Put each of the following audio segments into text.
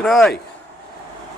G'day.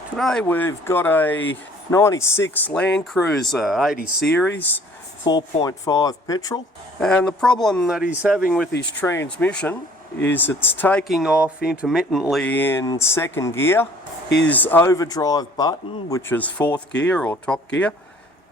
Today we've got a 96 Landcruiser 80 series 4.5 petrol, and the problem that he's having with his transmission is it's taking off intermittently in second gear. His overdrive button, which is fourth gear or top gear,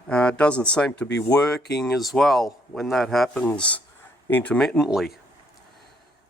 doesn't seem to be working as well when that happens intermittently.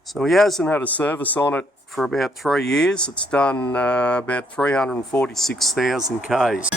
So he hasn't had a service on it for about 3 years. It's done about 346,000 Ks.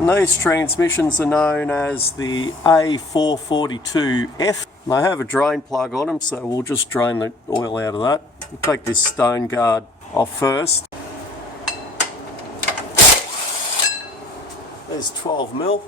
And these transmissions are known as the A442F. They have a drain plug on them, so we'll just drain the oil out of that. We'll take this stone guard off first. There's 12mm.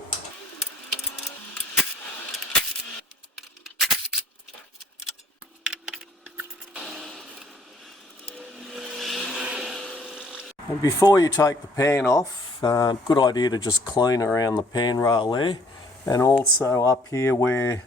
And before you take the pan off, good idea to just clean around the pan rail there, and also up here where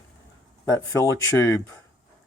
that filler tube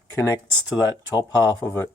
connects to that top half of it.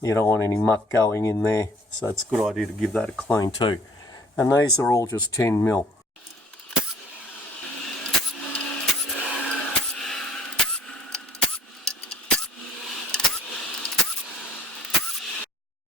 You don't want any muck going in there, so it's a good idea to give that a clean too. And these are all just 10mm.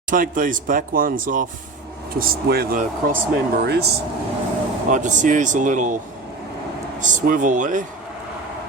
Take these back ones off just where the cross member is. I just use a little swivel there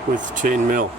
with 10mm.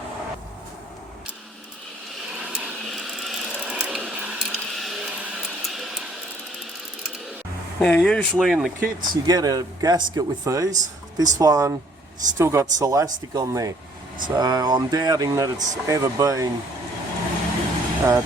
Now usually in the kits you get a gasket with these. This one still got elastic on there, so I'm doubting that it's ever been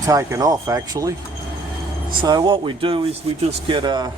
taken off actually. So what we do is we just get a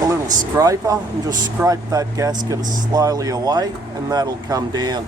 little scraper and just scrape that gasket slowly away, and that'll come down.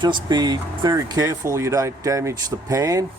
Just be very careful you don't damage the pan.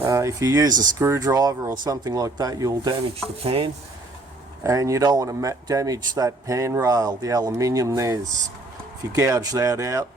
If you use a screwdriver or something like that, you'll damage the pan, and you don't want to damage that pan rail, the aluminium there's. If you gouge that out,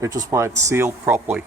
it just won't seal properly.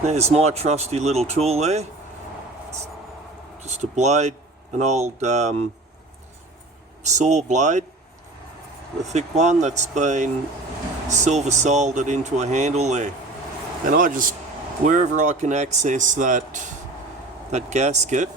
There's my trusty little tool there. Just a blade, an old saw blade, the thick one that's been silver soldered into a handle there. And I just, wherever I can access that gasket,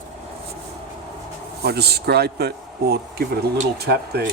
I just scrape it or give it a little tap there.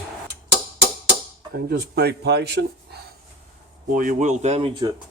And just be patient or you will damage it.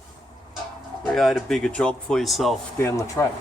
Create a bigger job for yourself down the track.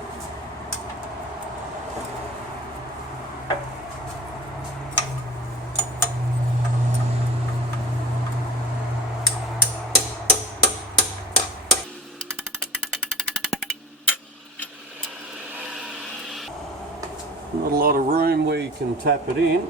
Not a lot of room where you can tap it in.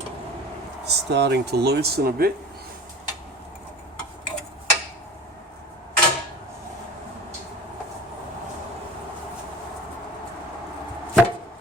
Starting to loosen a bit.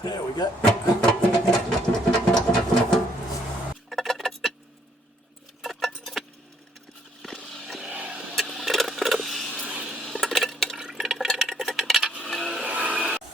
There we go.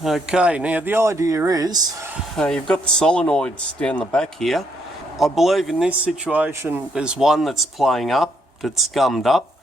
Okay, now the idea is you've got the solenoids down the back here. I believe in this situation there's one that's playing up, that's gummed up,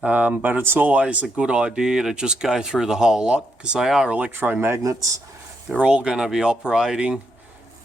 but it's always a good idea to just go through the whole lot because they are electromagnets. They're all going to be operating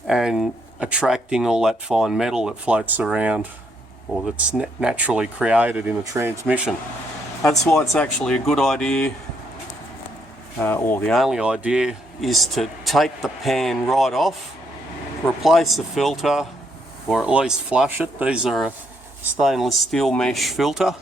and attracting all that fine metal that floats around or that's naturally created in a transmission. That's why it's actually a good idea, or the only idea, is to take the pan right off, replace the filter, or at least flush it. These are a stainless steel mesh filter,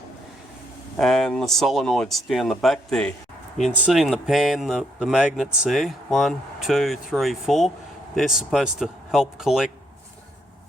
and the solenoids down the back there. You can see in the pan the magnets there, 1, 2, 3, 4. They're supposed to help collect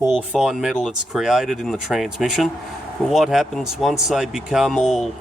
all the fine metal that's created in the transmission. But what happens once they become all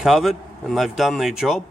covered and they've done their job,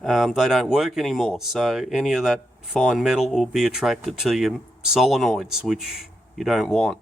they don't work anymore, so any of that fine metal will be attracted to your solenoids, which you don't want.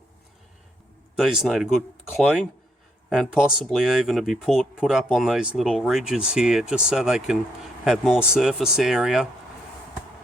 These need a good clean, and possibly even to be put up on these little ridges here just so they can have more surface area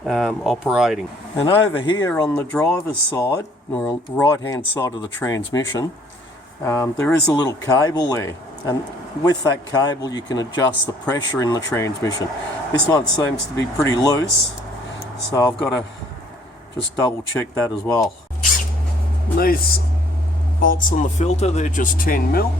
operating. And over here on the driver's side, or on the right hand side of the transmission, there is a little cable there, and with that cable you can adjust the pressure in the transmission. This one seems to be pretty loose, so I've got to just double check that as well. And these bolts on the filter, they're just 10mm.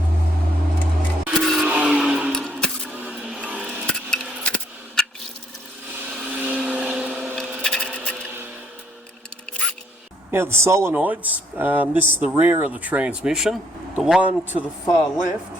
Now the solenoids, this is the rear of the transmission. The one to the far left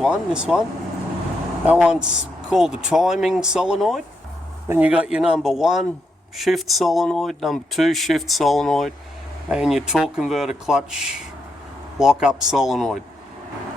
one, this one, that one's called the timing solenoid. Then you got your number 1 shift solenoid, number 2 shift solenoid, and your torque converter clutch lock-up solenoid.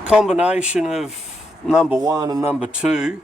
Combination of number 1 and number 2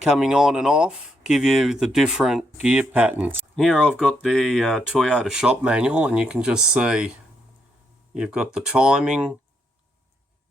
coming on and off give you the different gear patterns. Here I've got the Toyota shop manual, and you can just see you've got the timing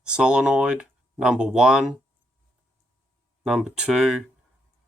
solenoid, number 1, number 2,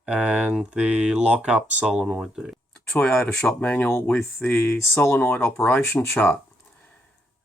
and the lock-up solenoid there. The Toyota shop manual with the solenoid operation chart.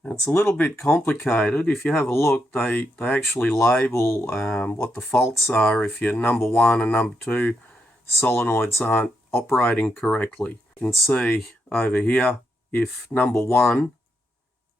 And it's a little bit complicated. If you have a look, they actually label what the faults are if your number 1 and number 2 solenoids aren't operating correctly. You can see over here, if number 1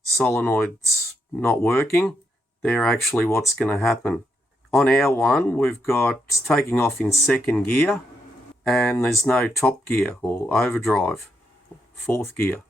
solenoid's not working, they're actually what's going to happen. On our one, we've got it's taking off in 2nd gear, and there's no top gear or overdrive, 4th gear.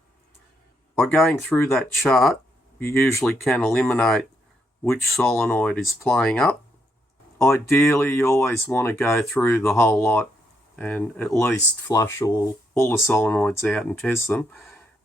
By going through that chart, you usually can eliminate which solenoid is playing up. Ideally, you always want to go through the whole lot and at least flush all the solenoids out and test them.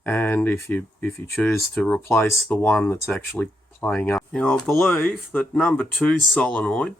And if you choose to replace the one that's actually playing up. Now I believe that number 2 solenoid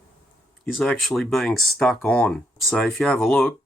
is actually being stuck on. So if you have a look,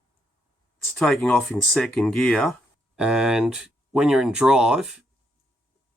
it's taking off in 2nd gear, and when you're in drive,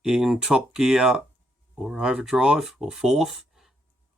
in top gear or overdrive or 4th,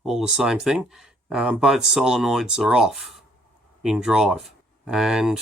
all the same thing, both solenoids are off in drive. And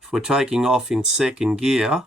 if we're taking off in 2nd gear,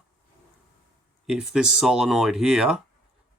if this solenoid here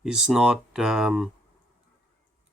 is not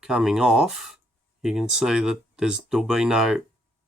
coming off, you can see that there'll be no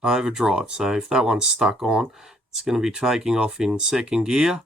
overdrive. So if that one's stuck on, it's going to be taking off in 2nd gear,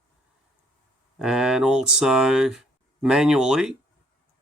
and also manually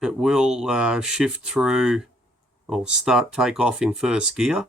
it will shift through or take off in 1st gear,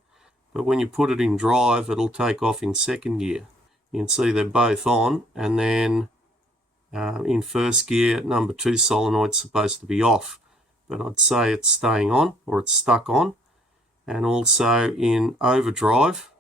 but when you put it in drive, it'll take off in 2nd gear. You can see they're both on, and then in 1st gear, number 2 solenoid's supposed to be off, but I'd say it's staying on, or it's stuck on. And also in overdrive,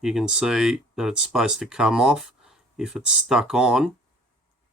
you can see that it's supposed to come off. If it's stuck on,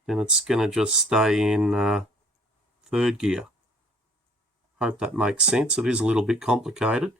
then it's going to just stay in 3rd gear. Hope that makes sense. It is a little bit complicated.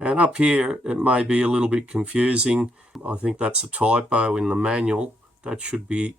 And up here, it may be a little bit confusing. I think that's a typo in the manual. That should be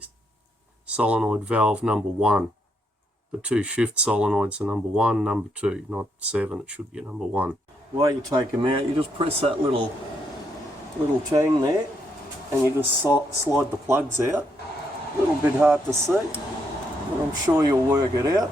solenoid valve number 1. The 2 shift solenoids are number 1, number 2, not 7. It should be number 1. The way you take them out, you just press that little thing there, and you just slide the plugs out. A little bit hard to see, but I'm sure you'll work it out.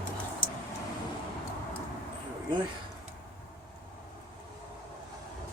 There we go.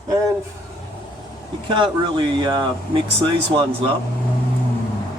And you can't really mix these ones up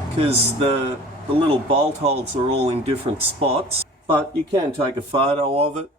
because the little bolt holes are all in different spots, but you can take a photo of it.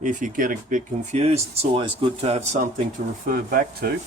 If you get a bit confused, it's always good to have something to refer back to.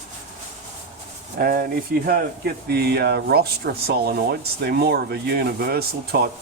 And if you get the Rostra solenoids, they're more of a universal type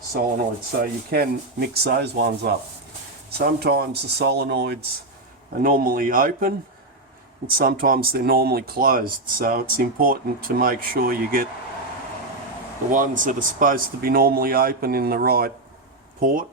solenoid, so you can mix those ones up. Sometimes the solenoids are normally open, and sometimes they're normally closed, so it's important to make sure you get the ones that are supposed to be normally open in the right port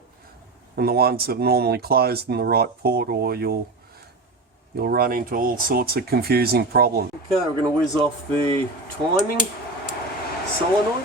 and the ones that are normally closed in the right port, or you'll run into all sorts of confusing problems. Okay, we're going to whiz off the timing solenoid,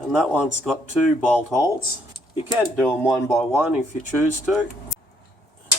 and that one's got 2 bolt holes. You can do them one by one if you choose to.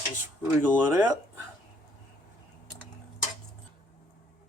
Just wriggle it out.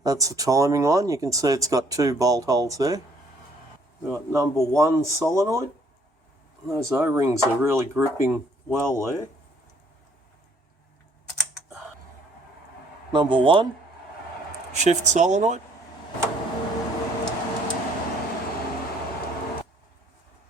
That's the timing one. You can see it's got 2 bolt holes there. We've got number 1 solenoid. Those O-rings are really gripping well there. Number 1 shift solenoid.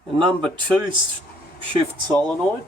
And number 2 shift solenoid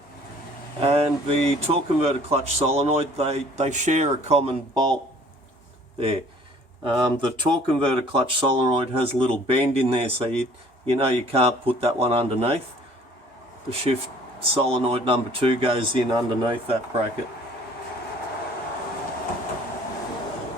and the torque converter clutch solenoid, they share a common bolt there. The torque converter clutch solenoid has a little bend in there, so you know you can't put that one underneath. The shift solenoid number 2 goes in underneath that bracket.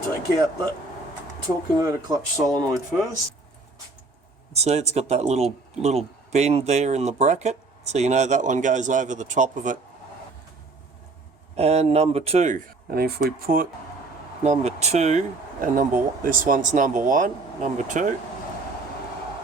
Take out the torque converter clutch solenoid first. See, it's got that little bend there in the bracket, so you know that one goes over the top of it. And number 2, and if we put number 2 and this one's number 1, number 2,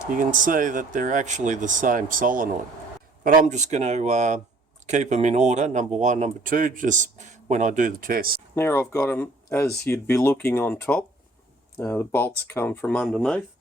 you can see that they're actually the same solenoid. But I'm just going to keep them in order, number 1, number 2, just when I do the test. There I've got them as you'd be looking on top. The bolts come from underneath.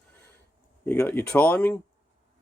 You got your timing,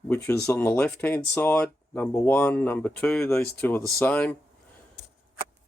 which is on the left hand side, number 1, number 2, these two are the same.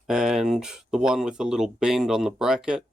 And the one with a little bend on the bracket,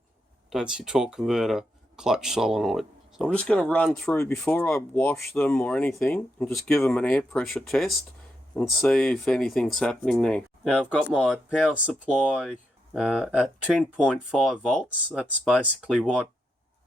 that's your torque converter clutch solenoid. So I'm just going to run through before I wash them or anything and just give them an air pressure test and see if anything's happening there. Now I've got my power supply at 10.5 volts. That's basically what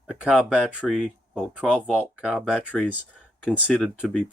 a car battery, or 12 volt car battery, is considered to be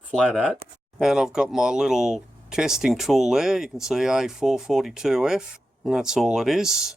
flat at. And I've got my little testing tool there. You can see A442F, and that's all it is.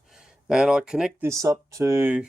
And I connect this up to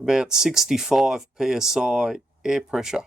about 65 psi air pressure.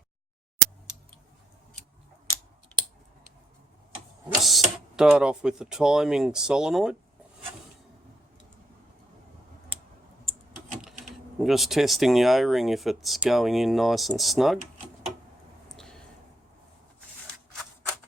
We'll start off with the timing solenoid. I'm just testing the O-ring if it's going in nice and snug.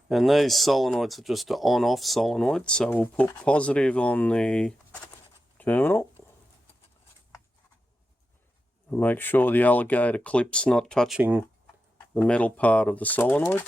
And these solenoids are just an on-off solenoid, so we'll put positive on the terminal. And make sure the alligator clip's not touching the metal part of the solenoid.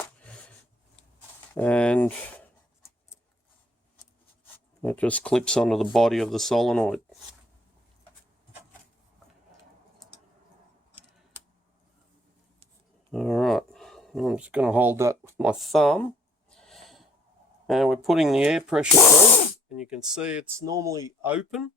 And it just clips onto the body of the solenoid. Alright, I'm just going to hold that with my thumb. And we're putting the air pressure through, and you can see it's normally open.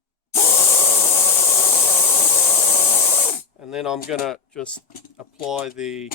And then I'm going to just apply the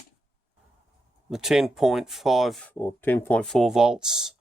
10.5 or 10.4 volts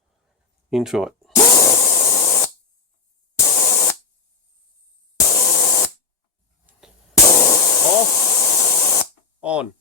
into it. Off, on.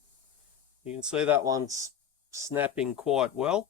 You can see that one's snapping quite well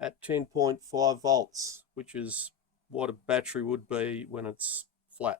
at 10.5 volts, which is what a battery would be when it's flat.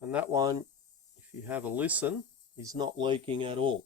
And that one, if you have a listen, is not leaking at all.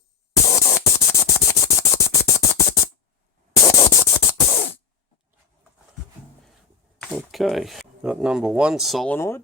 Okay, got number 1 solenoid,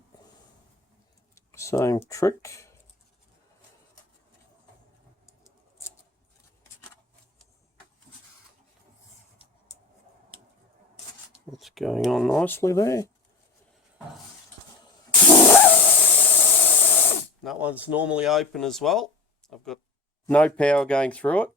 same trick. It's going on nicely there. That one's normally open as well. I've got no power going through it.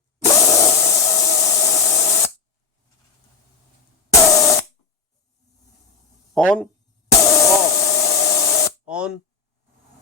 On, off, on,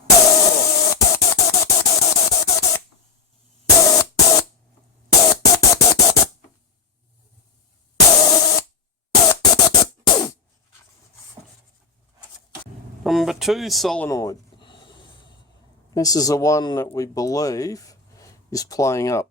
off. Number 2 solenoid. This is the one that we believe is playing up,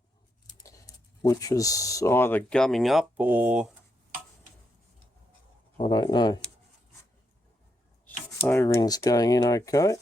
which is either gumming up or I don't know. O-ring's going in okay.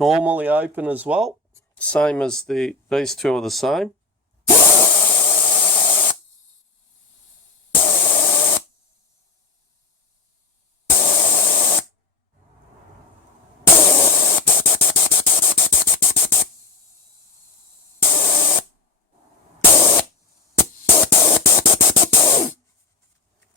Normally open as well, same as these two are the same.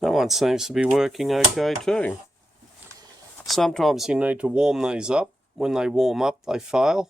That one seems to be working okay too. Sometimes you need to warm these up. When they warm up, they fail.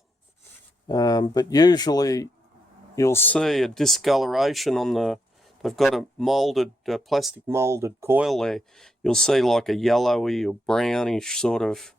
But usually you'll see a discoloration on the, they've got a molded, plastic molded coil there. You'll see like a yellowy or brownish sort of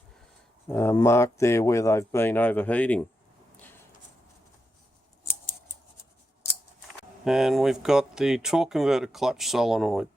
mark there where they've been overheating. And we've got the torque converter clutch solenoid.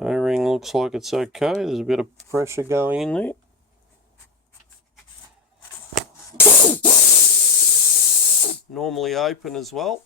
O-ring looks like it's okay. There's a bit of pressure going in there. Normally open as well.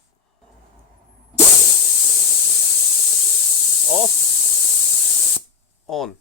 Off, on,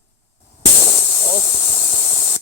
off,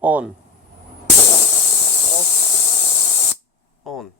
on, off, on.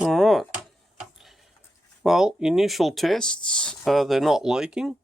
Alright, well, initial tests, they're not leaking.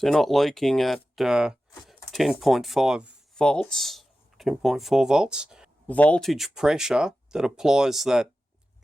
They're not leaking at 10.5 volts, 10.4 volts. Voltage pressure that applies that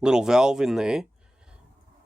little valve in there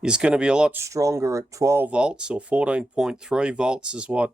is going to be a lot stronger at 12 volts or 14.3 volts is what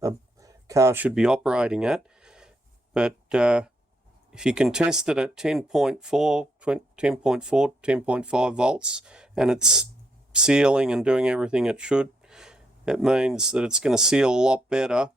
a car should be operating at. But if you can test it at 10.4, 10.5 volts and it's sealing and doing everything it should, it means that it's going to seal a lot better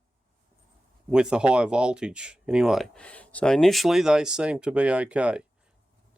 with a higher voltage anyway. So initially they seem to be okay.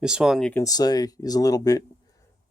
This one you can see is a little bit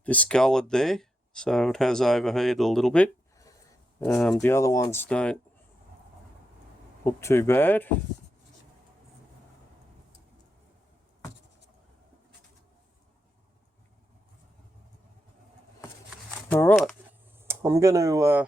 discoloured there, so it has overheated a little bit. The other ones don't look too bad. Alright, I'm going to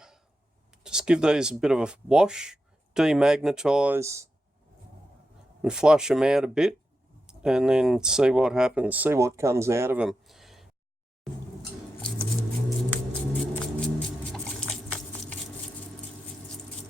just give these a bit of a wash, demagnetize and flush them out a bit and then see what happens, see what comes out of them.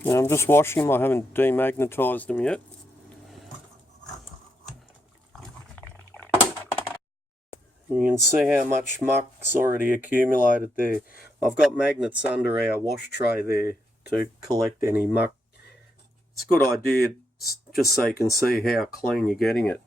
Now I'm just washing them, I haven't demagnetized them yet. You can see how much muck's already accumulated there. I've got magnets under our wash tray there to collect any muck. It's a good idea just so you can see how clean you're getting it.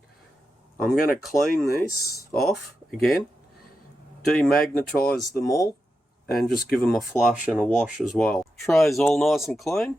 I'm going to clean this off again, demagnetize them all, and just give them a flush and a wash as well. Tray's all nice and clean.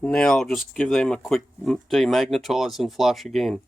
Now I'll just give them a quick demagnetize and flush again.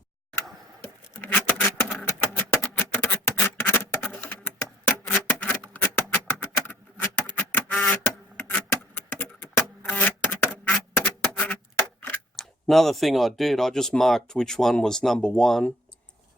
Another thing I did, I just marked which one was number 1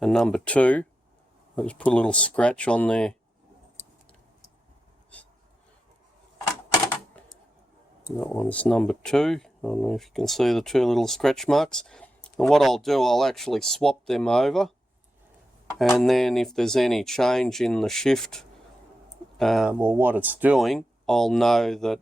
and number 2. I just put a little scratch on there. And that one's number 2. I don't know if you can see the 2 little scratch marks. And what I'll do, I'll actually swap them over. And then if there's any change in the shift or what it's doing, I'll know that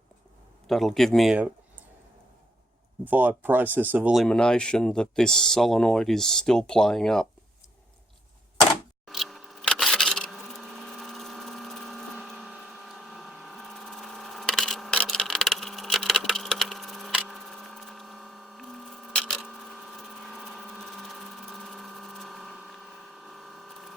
that'll give me a, via process of elimination, that this solenoid is still playing up.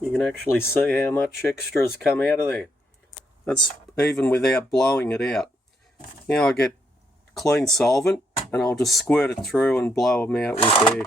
You can actually see how much extra's come out of there. That's even without blowing it out. Now I get clean solvent and I'll just squirt it through and blow them out with air.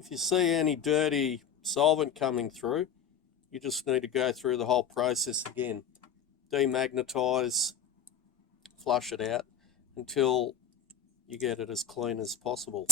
If you see any dirty solvent coming through, you just need to go through the whole process again. Demagnetize, flush it out until you get it as clean as possible.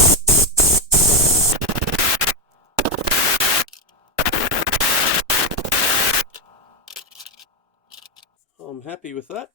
I'm happy with that.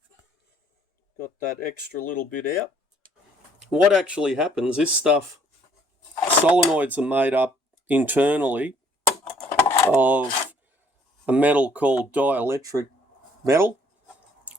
Got that extra little bit out. What actually happens, this stuff, solenoids are made up internally of a metal called dielectric metal,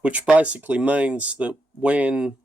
which basically means that when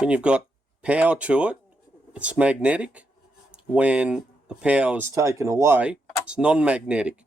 you've got power to it, it's magnetic. When the power is taken away, it's non-magnetic.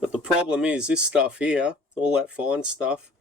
But the problem is this stuff here, all that fine stuff,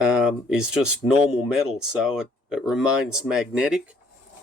is just normal metal, so it remains magnetic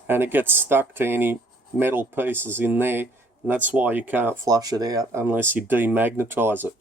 and it gets stuck to any metal pieces in there, and that's why you can't flush it out unless you demagnetize it.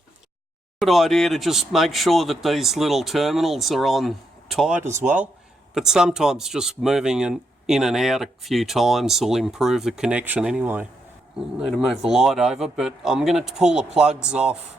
Good idea to just make sure that these little terminals are on tight as well, but sometimes just moving in and out a few times will improve the connection anyway. Need to move the light over, but I'm going to pull the plugs off,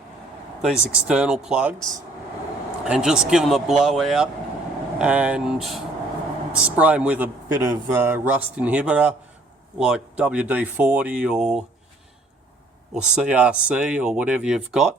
these external plugs, and just give them a blowout and spray them with a bit of rust inhibitor like WD-40 or CRC or whatever you've got.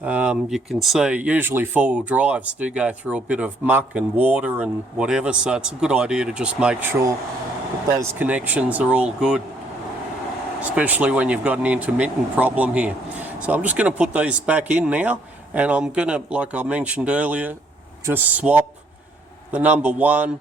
You can see usually four-wheel drives do go through a bit of muck and water and whatever, so it's a good idea to just make sure that those connections are all good, especially when you've got an intermittent problem here. So I'm just going to put these back in now, and I'm going to, like I mentioned earlier, just swap the number 1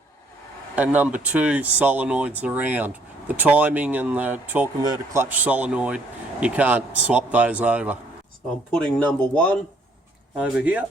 and number 2 solenoids around. The timing and the torque converter clutch solenoid, you can't swap those over. So I'm putting number 1 over here.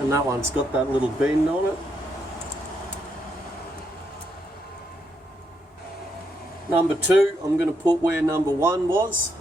And that one's got that little bend on it. Number 2, I'm going to put where number 1 was.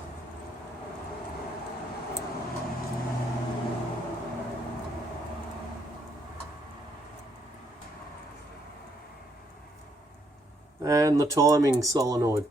And the timing solenoid.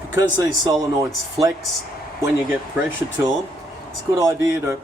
Because these solenoids flex when you get pressure to them, it's a good idea to,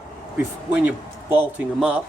when you're bolting them up,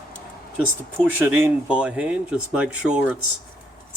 just to push it in by hand. Just make sure it's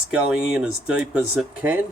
going in as deep as it can.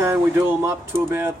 And we do them up to about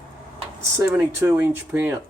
72 inch-pound.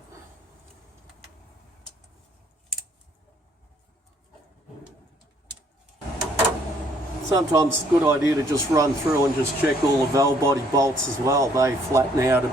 Sometimes it's a good idea to just run through and just check all the valve body bolts as well. They flatten out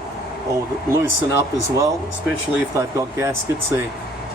or loosen up as well, especially if they've got gaskets. The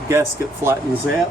gasket flattens out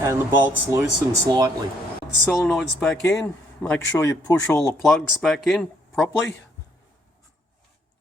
and the bolts loosen slightly. The solenoids back in, make sure you push all the plugs back in properly.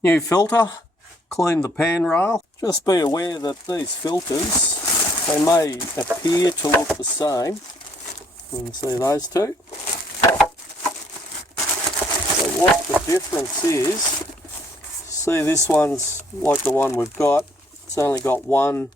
New filter, clean the pan rail. Just be aware that these filters, they may appear to look the same. You can see those two. So what the difference is, see this one's like the one we've got. It's only got one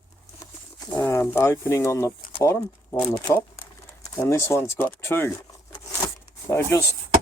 opening on the bottom, on the top, and this one's got 2. So just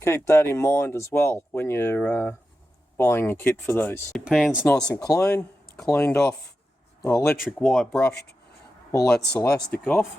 keep that in mind as well when you're buying a kit for these. Your pan's nice and clean, cleaned off, electric wire brushed all that elastic off.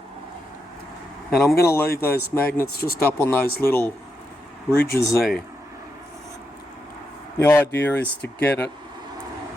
And I'm going to leave those magnets just up on those little ridges there. The idea is to get it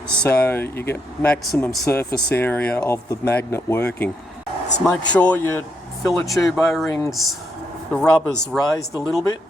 so you get maximum surface area of the magnet working. Just make sure your filler tube O-rings, the rubber's raised a little bit,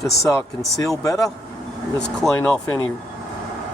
just so it can seal better. Just clean off any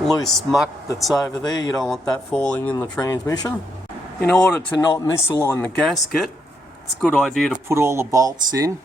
loose muck that's over there. You don't want that falling in the transmission. In order to not misalign the gasket, it's a good idea to put all the bolts in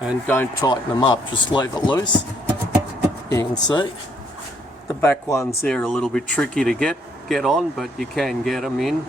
and don't tighten them up, just leave it loose. You can see the back ones there are a little bit tricky to get on, but you can get them in.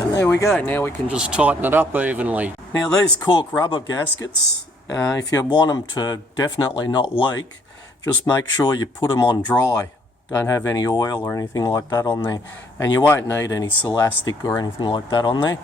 And there we go, now we can just tighten it up evenly. Now these cork rubber gaskets, if you want them to definitely not leak, just make sure you put them on dry. Don't have any oil or anything like that on there. And you won't need any Silastic or anything like that on there.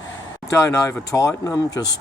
Don't over tighten them, just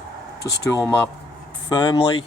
do them up firmly,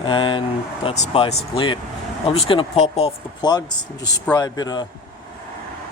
and that's basically it. I'm just going to pop off the plugs and just spray a bit of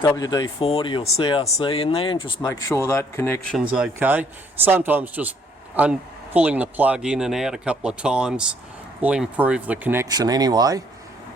WD-40 or CRC in there and just make sure that connection's okay. Sometimes just pulling the plug in and out a couple of times will improve the connection anyway,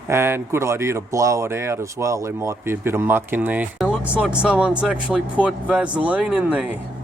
and good idea to blow it out as well. There might be a bit of muck in there. It looks like someone's actually put Vaseline in there.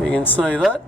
You can see that.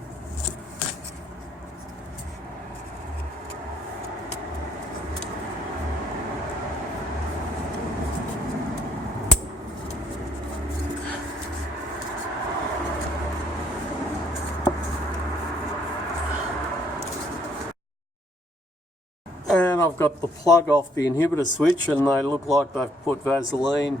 And I've got the plug off the inhibitor switch, and they look like they've put Vaseline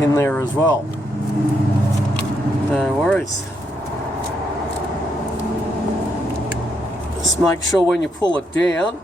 in there as well. No worries. Just make sure when you pull it down,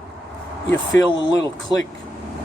you feel a little click.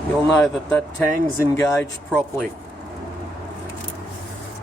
You'll know that that tang's engaged properly.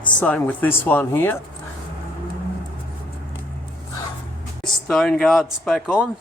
Same with this one here. Stone guard's back on.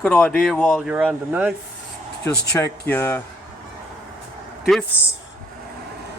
Good idea while you're underneath, just check your diffs,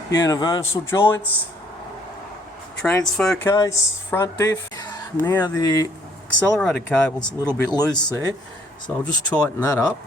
universal joints, transfer case, front diff. Now the accelerator cable's a little bit loose there, so I'll just tighten that up.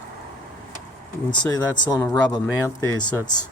You can see that's on a rubber mount there, so it's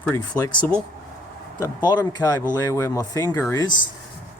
pretty flexible. The bottom cable there where my finger is,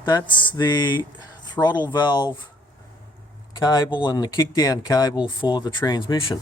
that's the throttle valve cable and the kickdown cable for the transmission.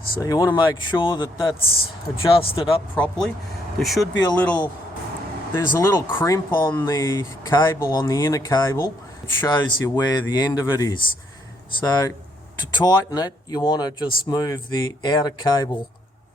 So you want to make sure that that's adjusted up properly. There's a little crimp on the cable, on the inner cable. It shows you where the end of it is. So to tighten it, you want to just move the outer cable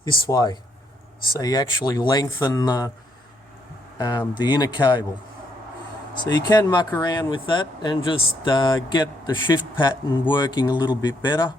this way. So you actually lengthen the inner cable. So you can muck around with that and just get the shift pattern working a little bit better,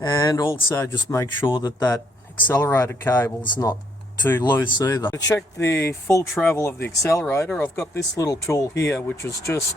and also just make sure that that accelerator cable is not too loose either. To check the full travel of the accelerator, I've got this little tool here, which is just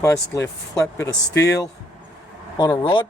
basically a flat bit of steel on a rod,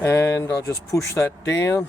and I'll just push that down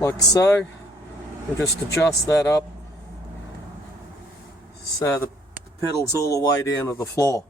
like so and just adjust that up so the pedals all the way down to the floor.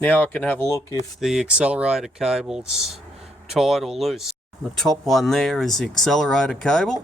Now I can have a look if the accelerator cable's tight or loose. The top one there is the accelerator cable,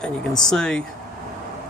and you can see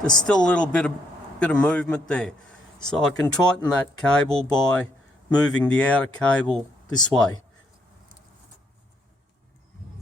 there's still a little bit of movement there. So I can tighten that cable by moving the outer cable this way.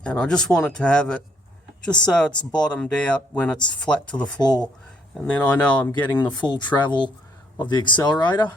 And I just wanted to have it just so it's bottomed out when it's flat to the floor. And then I know I'm getting the full travel of the accelerator,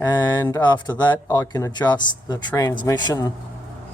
and after that I can adjust the transmission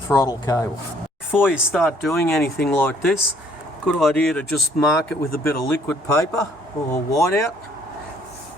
throttle cable. Before you start doing anything like this, good idea to just mark it with a bit of liquid paper or whiteout,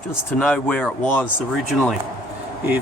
just to know where it was originally,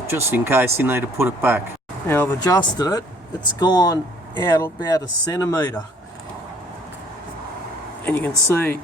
just in case you need to put it back. Now I've adjusted it, it's gone out about 1 centimetre, and you can see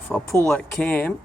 if I pull that cam,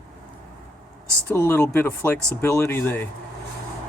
still a little bit of flexibility there.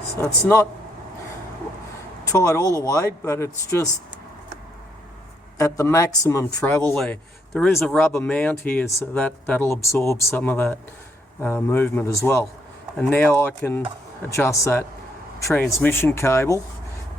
So it's not tight all the way, but it's just at the maximum travel there. There is a rubber mount here, so that'll absorb some of that movement as well. And now I can adjust that transmission cable,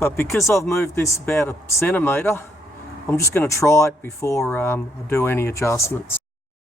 but because I've moved this about 1 centimetre, I'm just going to try it before I do any adjustments.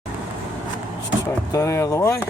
Just take that out of the way.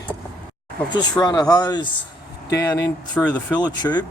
I've just run a hose down in through the filler tube.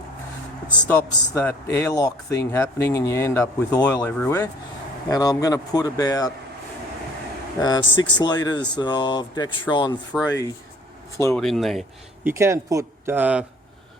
It stops that airlock thing happening and you end up with oil everywhere. And I'm going to put about 6 litres of Dextron 3 fluid in there. You can put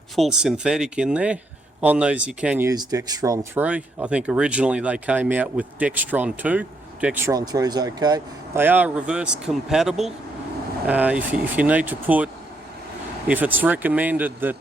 full synthetic in there. On these you can use Dextron 3. I think originally they came out with Dextron 2. Dextron 3 is okay. They are reverse compatible. If you need to put, if it's recommended that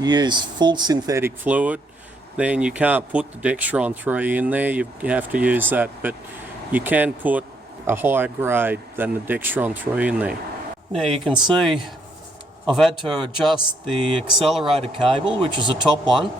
you use full synthetic fluid, then you can't put the Dextron 3 in there. You have to use that, but you can put a higher grade than the Dextron 3 in there. Now you can see I've had to adjust the accelerator cable, which is the top one,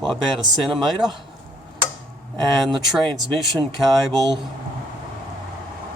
by about 1 centimetre, and the transmission cable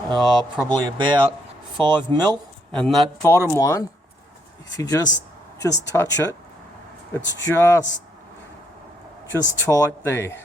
probably about 5 mil, and that bottom one, if you just touch it, it's just tight there.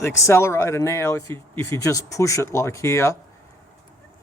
The accelerator now, if you just push it like here,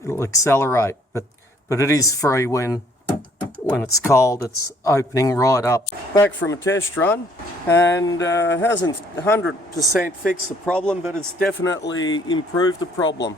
it'll accelerate, but it is free when it's cold. It's opening right up. Back from a test run, and hasn't 100% fixed the problem, but it's definitely improved the problem.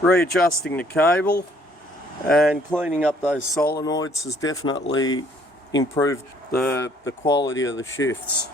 Readjusting the cable and cleaning up those solenoids has definitely improved the quality of the shifts.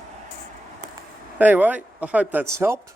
Anyway, I hope that's helped.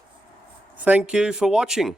Thank you for watching.